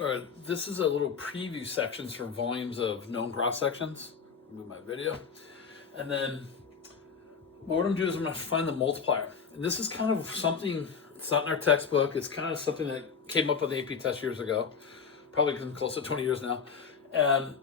All right, this is a little preview sections for volumes of known cross sections. Move my video. And then what I'm going to do is I'm going to find the multiplier. And this is kind of something, it's not in our textbook. It's kind of something that came up with the AP test years ago, probably close to 20 years now. And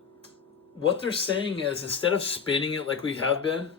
what they're saying is instead of spinning it like we have been,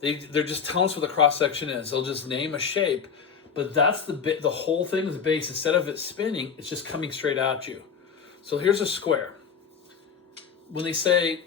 they're just telling us what the cross section is. They'll just name a shape, but that's the whole thing is the base. Instead of it spinning, it's just coming straight at you. So here's a square. When they say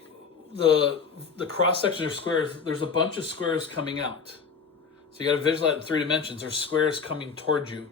the cross section are squares, there's a bunch of squares coming out. So you got to visualize it in 3 dimensions. There's squares coming towards you.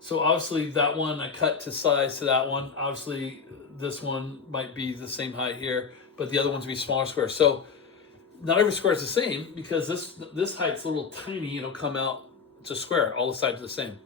So obviously that one I cut to size to that one. Obviously this one might be the same height here, but the other ones would be smaller squares. So not every square is the same because this height's a little tiny. It'll come out, it's a square. All the sides are the same.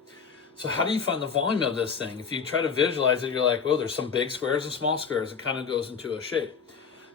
So how do you find the volume of this thing? If you try to visualize it, you're like, oh, there's some big squares and small squares. It kind of goes into a shape.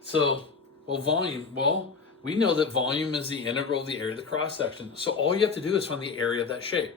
So, well, volume. Well, we know that volume is the integral of the area of the cross section. So all you have to do is find the area of that shape.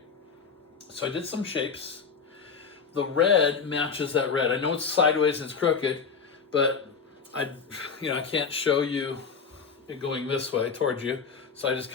So I did some shapes. The red matches that red. I know it's sideways and it's crooked, but I can't show you it going this way towards you. So I just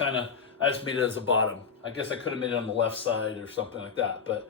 made it as a bottom. I guess I could have made it on the left side or something like that. But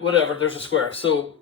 whatever, there's a square. So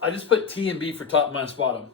I just put T and B for top minus bottom.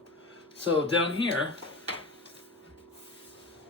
So down here,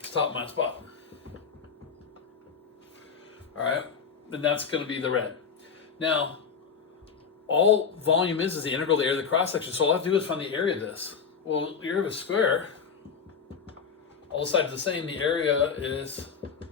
it's top minus bottom. All right, then that's going to be the red. Now, all volume is the integral of the area of the cross section. So all I have to do is find the area of this. Well, the area of a square, all the sides are the same. The area is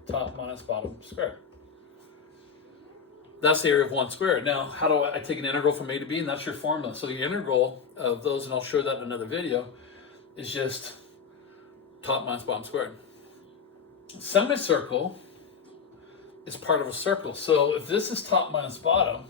top minus bottom squared. That's the area of one square. Now, how do I take an integral from A to B? And that's your formula. So the integral of those, and I'll show that in another video, is just top minus bottom squared. Semicircle is part of a circle. So if this is top minus bottom,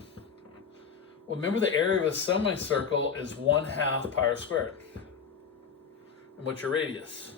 well, remember the area of a semicircle is 1/2 pi r squared. And what's your radius?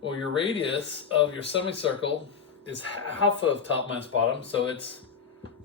Well, your radius of your semicircle is half of top minus bottom, so it's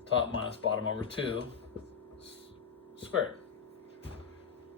top minus bottom over 2 squared.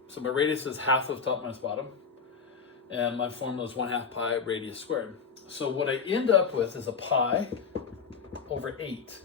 So my radius is half of top minus bottom, and my formula is 1/2 pi radius squared. So what I end up with is a pi over 8.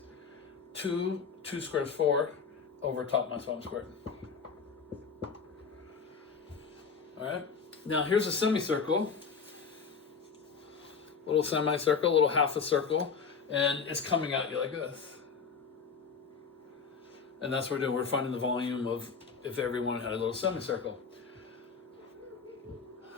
2 squared is 4 over top minus bottom squared. All right, now here's a semicircle. Little semicircle, little half a circle, and it's coming at you like this. And that's what we're doing. We're finding the volume of if everyone had a little semicircle.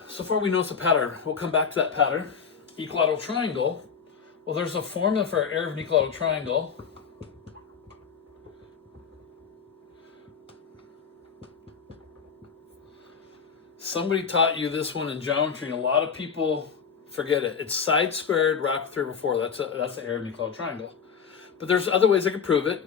So far we know it's a pattern. We'll come back to that pattern. Equilateral triangle. Well, there's a formula for our area of an equilateral triangle. Somebody taught you this one in geometry, and a lot of people forget it. It's side squared racked 3 over 4. That's the area of an equilateral triangle. But there's other ways I could prove it.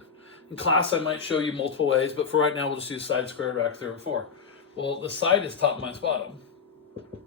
In class, I might show you multiple ways, but for right now, we'll just use side squared racked 3 over 4. Well, the side is top minus bottom.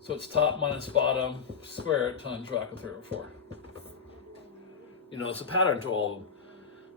So it's top minus bottom squared times racked 3 over 4. You know, it's a pattern to all of them.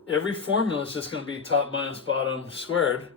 Every formula is just going to be top minus bottom squared,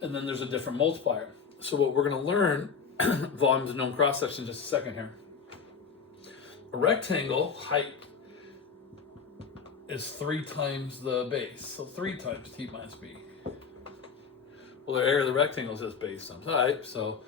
and then there's a different multiplier. So what we're going to learn, volumes of known cross section, in just a second here. A rectangle height is 3 times the base, so 3 times T minus B. Well, the area of the rectangle is just base times height, so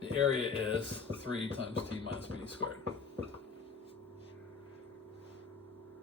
the area is 3 times T minus B squared.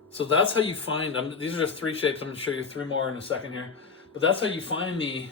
So that's how you find, these are just 3 shapes. I'm going to show you 3 more in a second here. But that's how you find the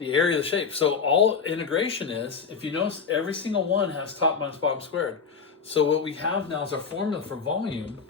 area of the shape. So all integration is, if you notice, every single one has top minus bottom squared. So what we have now is our formula for volume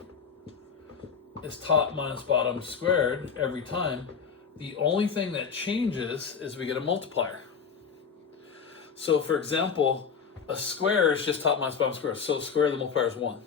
is top minus bottom squared every time. The only thing that changes is we get a multiplier. So for example, a square is just top minus bottom squared. So square of the multiplier is 1.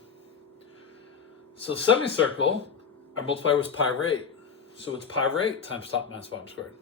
So semicircle, our multiplier was pi over 8. So it's pi over 8 times top minus bottom squared.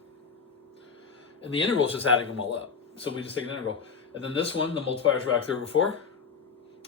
And the integral is just adding them all up. So we just take an integral. And then this one, the multiplier is racked 3 over 4.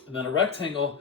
And then a rectangle,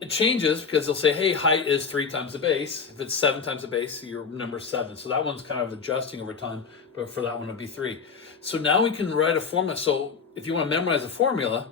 it changes because they'll say, hey, height is 3 times the base. If it's 7 times the base, your number's 7. So that one's kind of adjusting over time, but for that one it'll be 3. So now we can write a formula. So if you want to memorize a formula,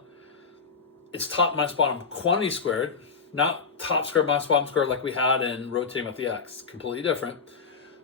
it's top minus bottom quantity squared, not top squared minus bottom squared like we had in rotating with the x. It's completely different.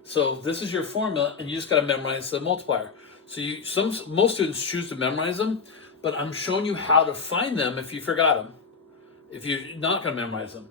So this is your formula, and you just got to memorize the multiplier. So most students choose to memorize them, but I'm showing you how to find them if you forgot them, if you're not going to memorize them.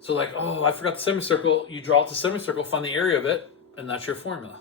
So like, oh, I forgot the semicircle. You draw out the semicircle, find the area of it, and that's your formula.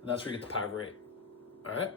And that's where you get the pi over 8. All right?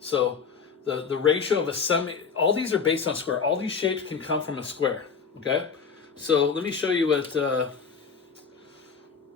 So the ratio of a semi, all these are based on square. All these shapes can come from a square, okay? So let me show you what,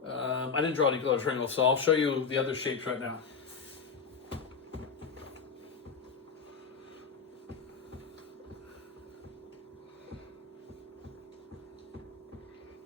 I didn't draw an equilateral triangle, so I'll show you the other shapes right now.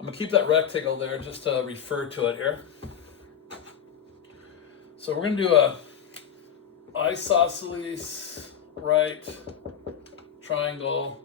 I'm gonna keep that rectangle there just to refer to it here. So we're gonna do a isosceles right triangle.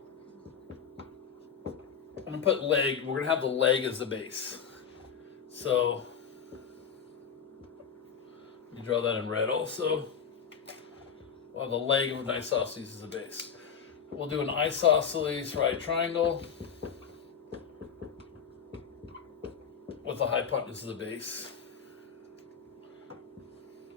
I'm gonna put leg. We're gonna have the leg as the base. So you draw that in red also. Well, the leg of an isosceles is the base. We'll do an isosceles right triangle with the hypotenuse as the base.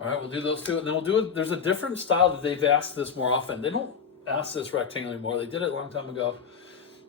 All right, we'll do those two, and then we'll do it. There's a different style that they've asked this more often. They don't ask this rectangle anymore. They did it a long time ago.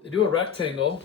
They do a rectangle.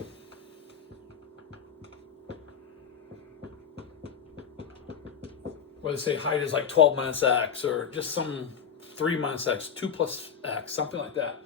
Where they say height is like 12 minus x, or just some 3 minus x, 2 plus x, something like that.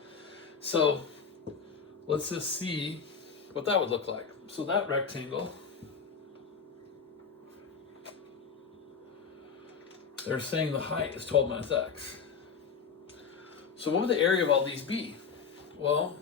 So let's just see what that would look like. So that rectangle, they're saying the height is 12 minus x. So what would the area of all these be? Well,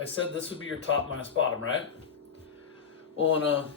I said this would be your top minus bottom, right? Well, in a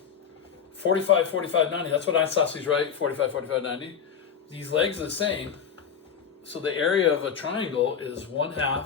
45, 45, 90, that's what isosceles, right? 45, 45, 90. These legs are the same. So the area of a triangle is 1/2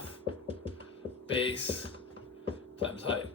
base times height,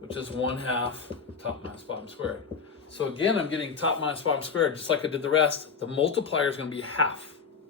which is 1/2 top minus bottom squared. So again, I'm getting top minus bottom squared, just like I did the rest. The multiplier is going to be 1/2,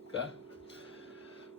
okay?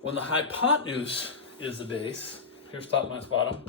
When the hypotenuse is the base, here's top minus bottom,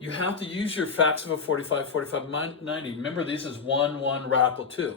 you have to use your facts of a 45, 45, 90. Remember, these is 1, 1, radical 2.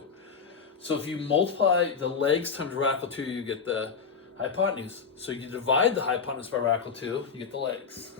So if you multiply the legs times radical 2, you get the hypotenuse. So you divide the hypotenuse by radical 2, you get the legs.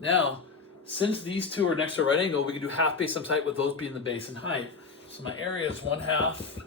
Now, since these two are next to a right angle, we can do 1/2 base times height with those being the base and height. So my area is 1/2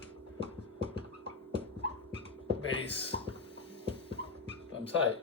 base times height.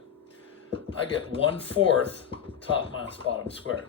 I get 1/4 top minus bottom squared.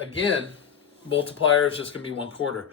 Again, multiplier is just going to be 1/4.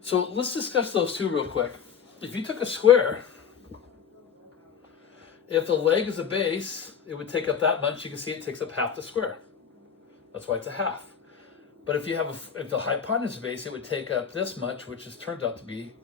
So let's discuss those two real quick. If you took a square, if the leg is a base, it would take up that much. You can see it takes up 1/2 the square. That's why it's a 1/2. But if you have if the hypotenuse is a base, it would take up this much, which turns out to be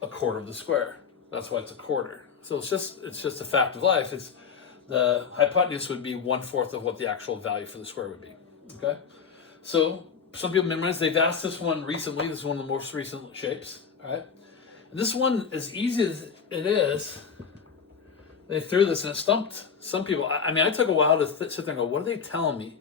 1/4 of the square. That's why it's 1/4. So it's just a fact of life. It's the hypotenuse would be 1/4 of what the actual value for the square would be. Okay. So some people memorize. They've asked this one recently. This is one of the most recent shapes. All right. And this one, as easy as it is, they threw this and it stumped some people. I mean, I took a while to sit there and go, what are they telling me?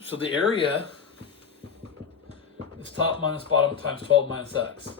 So the area is top minus bottom times 12 minus x.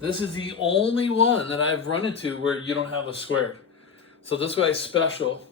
This is the only one that I've run into where you don't have a squared. So this guy is special.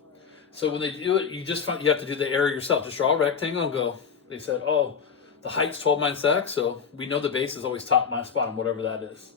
So when they do it, you have to do the area yourself. Just draw a rectangle and go. They said, oh, the height's 12 minus x, so we know the base is always top minus bottom, whatever that is.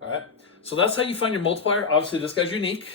All right. So that's how you find your multiplier. Obviously, this guy's unique.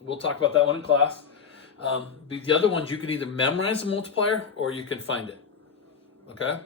We'll talk about that one in class. The other ones, you can either memorize the multiplier or you can find it. Okay?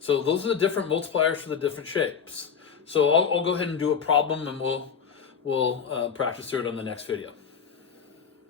So those are the different multipliers for the different shapes. So I'll go ahead and do a problem, and we'll practice through it on the next video.